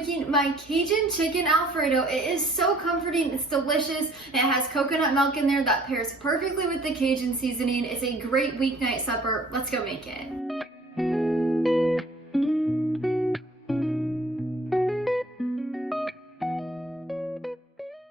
making my Cajun Chicken Alfredo. It is so comforting, it's delicious. It has coconut milk in there that pairs perfectly with the Cajun seasoning. It's a great weeknight supper. Let's go make it.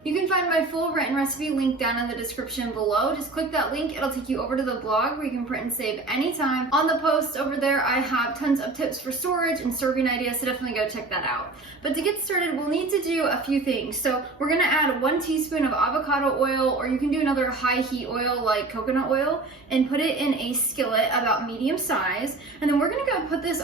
You can find my full written recipe linked down in the description below. Just click that link, it'll take you over to the blog where you can print and save anytime. On the post over there, I have tons of tips for storage and serving ideas, so definitely go check that out. But to get started, we'll need to do a few things. So we're gonna add 1 teaspoon of avocado oil, or you can do another high heat oil like coconut oil, and put it in a skillet about medium size. And then we're gonna go put this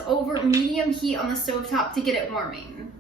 over medium heat on the stovetop to get it warming.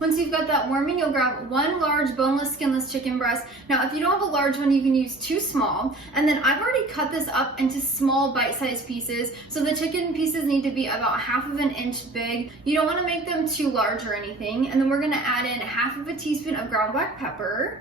Once you've got that warming, you'll grab 1 large boneless, skinless chicken breast. Now, if you don't have a large one, you can use 2 small. And then I've already cut this up into small bite-sized pieces. So the chicken pieces need to be about 1/2 inch big. You don't want to make them too large or anything. And then we're gonna add in 1/2 teaspoon of ground black pepper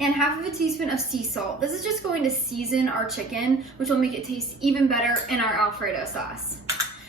and 1/2 teaspoon of sea salt. This is just going to season our chicken, which will make it taste even better in our Alfredo sauce.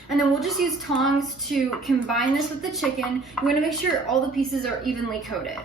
And then we'll just use tongs to combine this with the chicken. You want to make sure all the pieces are evenly coated.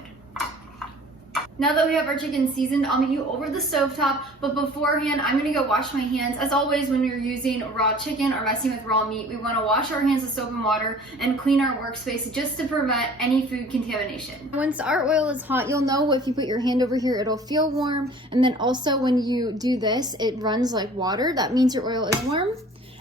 Now that we have our chicken seasoned, I'll meet you over the stovetop, but beforehand, I'm gonna go wash my hands. As always, when you're using raw chicken or messing with raw meat, we wanna wash our hands with soap and water and clean our workspace just to prevent any food contamination. Once our oil is hot, you'll know if you put your hand over here, it'll feel warm. And then also when you do this, it runs like water. That means your oil is warm.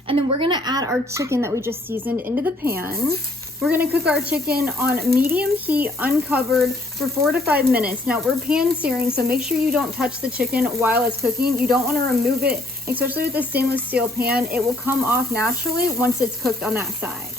And then we're gonna add our chicken that we just seasoned into the pan. We're gonna cook our chicken on medium heat, uncovered, for 4 to 5 minutes. Now we're pan searing, so make sure you don't touch the chicken while it's cooking. You don't wanna remove it, especially with the stainless steel pan. It will come off naturally once it's cooked on that side.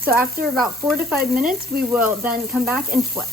So after about 4 to 5 minutes, we will then come back and flip.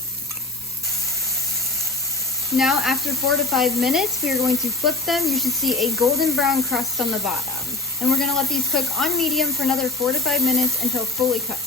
Now, after 4 to 5 minutes, we are going to flip them. You should see a golden brown crust on the bottom. And we're gonna let these cook on medium for another 4 to 5 minutes until fully cooked.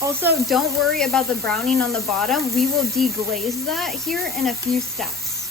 Also, don't worry about the browning on the bottom. We will deglaze that here in a few steps.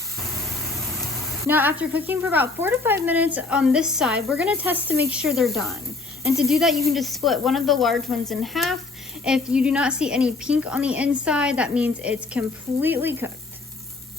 Now, after cooking for about 4 to 5 minutes on this side, we're gonna test to make sure they're done. And to do that, you can just split one of the large ones in half. If you do not see any pink on the inside, that means it's completely cooked.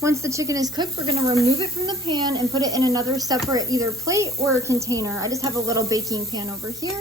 Once the chicken is cooked, we're gonna remove it from the pan and put it in another separate either plate or a container. I just have a little baking pan over here.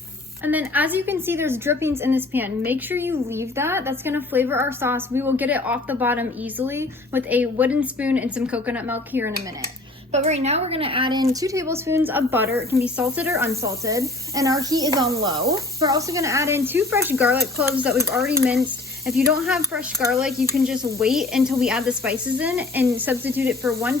And then as you can see, there's drippings in this pan. Make sure you leave that. That's gonna flavor our sauce. We will get it off the bottom easily with a wooden spoon and some coconut milk here in a minute. But right now we're gonna add in 2 tablespoons of butter. It can be salted or unsalted, and our heat is on low. We're also gonna add in 2 fresh garlic cloves that we've already minced. If you don't have fresh garlic, you can just wait until we add the spices in and substitute it for 1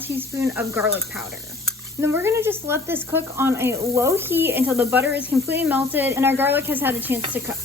teaspoon of garlic powder. And then we're gonna just let this cook on a low heat until the butter is completely melted and our garlic has had a chance to cook.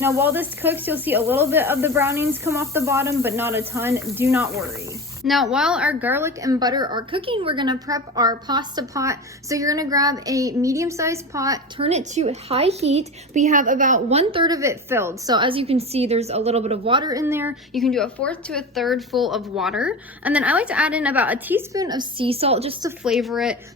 Now while this cooks, you'll see a little bit of the brownings come off the bottom, but not a ton. Do not worry. Now, while our garlic and butter are cooking, we're gonna prep our pasta pot. So you're gonna grab a medium-sized pot, turn it to high heat. We have about 1/3 of it filled. So as you can see, there's a little bit of water in there. You can do 1/4 to 1/3 full of water. And then I like to add in about 1 teaspoon of sea salt just to flavor it.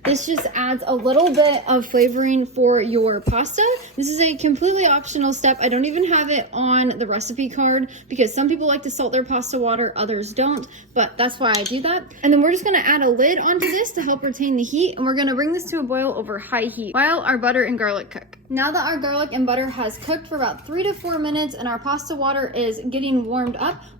This just adds a little bit of flavoring for your pasta. This is a completely optional step. I don't even have it on the recipe card because some people like to salt their pasta water, others don't, but that's why I do that. And then we're just gonna add a lid onto this to help retain the heat, and we're gonna bring this to a boil over high heat while our butter and garlic cook. Now that our garlic and butter has cooked for about 3 to 4 minutes and our pasta water is getting warmed up,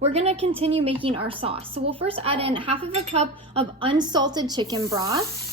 we're gonna continue making our sauce. So we'll first add in 1/2 cup of unsalted chicken broth.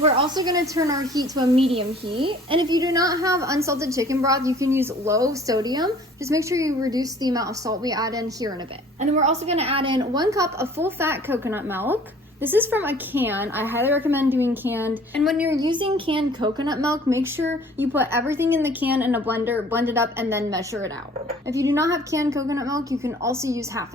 We're also gonna turn our heat to a medium heat. And if you do not have unsalted chicken broth, you can use low sodium. Just make sure you reduce the amount of salt we add in here in a bit. And then we're also gonna add in 1 cup of full fat coconut milk. This is from a can. I highly recommend doing canned. And when you're using canned coconut milk, make sure you put everything in the can in a blender, blend it up, and then measure it out. If you do not have canned coconut milk, you can also use 1/2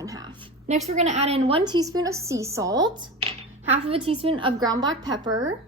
and 1/2. Next, we're gonna add in 1 teaspoon of sea salt, 1/2 teaspoon of ground black pepper,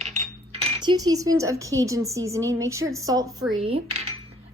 2 teaspoons of Cajun seasoning, make sure it's salt-free,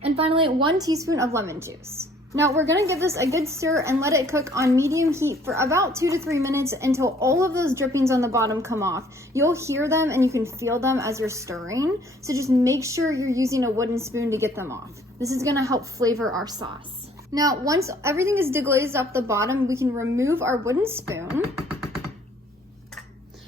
and finally 1 teaspoon of lemon juice. Now we're gonna give this a good stir and let it cook on medium heat for about 2 to 3 minutes until all of those drippings on the bottom come off. You'll hear them and you can feel them as you're stirring. So just make sure you're using a wooden spoon to get them off. This is gonna help flavor our sauce. Now, once everything is deglazed off the bottom, we can remove our wooden spoon.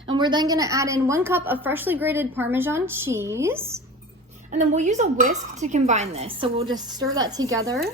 And we're then gonna add in 1 cup of freshly grated Parmesan cheese. And then we'll use a whisk to combine this. So we'll just stir that together.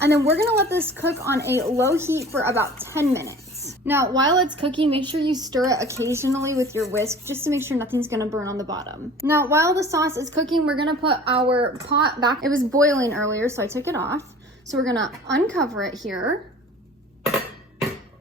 And then we're gonna let this cook on a low heat for about 10 minutes. Now, while it's cooking, make sure you stir it occasionally with your whisk just to make sure nothing's gonna burn on the bottom. Now, while the sauce is cooking, we're gonna put our pot back. It was boiling earlier, so I took it off. So we're gonna uncover it here.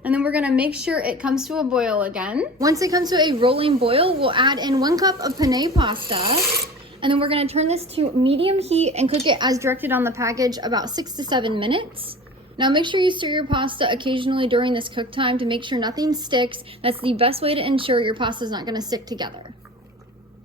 And then we're gonna make sure it comes to a boil again. Once it comes to a rolling boil, we'll add in 1 cup of penne pasta. And then we're gonna turn this to medium heat and cook it as directed on the package about 6 to 7 minutes. Now make sure you stir your pasta occasionally during this cook time to make sure nothing sticks. That's the best way to ensure your pasta is not gonna stick together.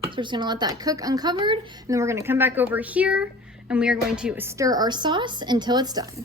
So we're just gonna let that cook uncovered, and then we're gonna come back over here and we are going to stir our sauce until it's done.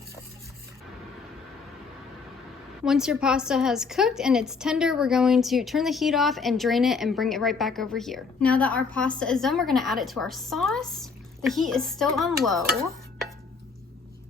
Once your pasta has cooked and it's tender, we're going to turn the heat off and drain it and bring it right back over here. Now that our pasta is done, we're gonna add it to our sauce. The heat is still on low.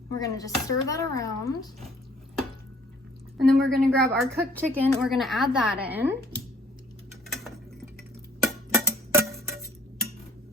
We're gonna just stir that around. And then we're gonna grab our cooked chicken, we're gonna add that in.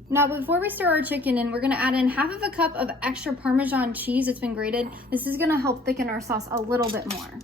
Now before we stir our chicken in, we're gonna add in 1/2 cup of extra Parmesan cheese that's been grated. This is gonna help thicken our sauce a little bit more.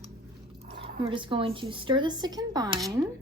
And we're just going to stir this to combine.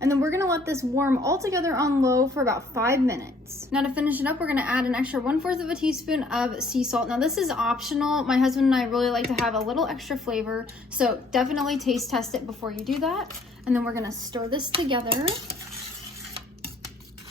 And then we're gonna let this warm all together on low for about 5 minutes. Now to finish it up, we're gonna add an extra 1/4 teaspoon of sea salt. Now this is optional. My husband and I really like to have a little extra flavor, so definitely taste test it before you do that. And then we're gonna stir this together.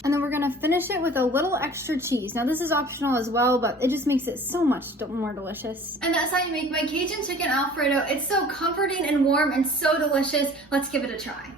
And then we're gonna finish it with a little extra cheese. Now this is optional as well, but it just makes it so much more delicious. And that's how you make my Cajun Chicken Alfredo. It's so comforting and warm and so delicious. Let's give it a try.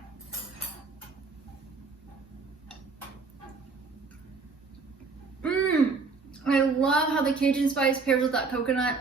I love how the Cajun spice pairs with that coconut.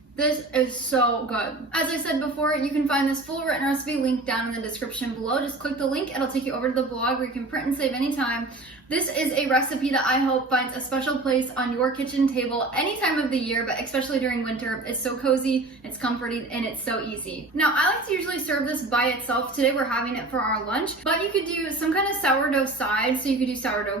This is so good. As I said before, you can find this full written recipe linked down in the description below. Just click the link, it'll take you over to the blog where you can print and save anytime. This is a recipe that I hope finds a special place on your kitchen table any time of the year, but especially during winter. It's so cozy, it's comforting, and it's so easy. Now, I like to usually serve this by itself. Today we're having it for our lunch, but you could do some kind of sourdough side. So you could do sourdough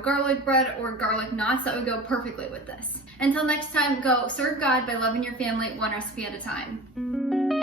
garlic bread or garlic knots. That would go perfectly with this. Until next time, go serve God by loving your family one recipe at a time.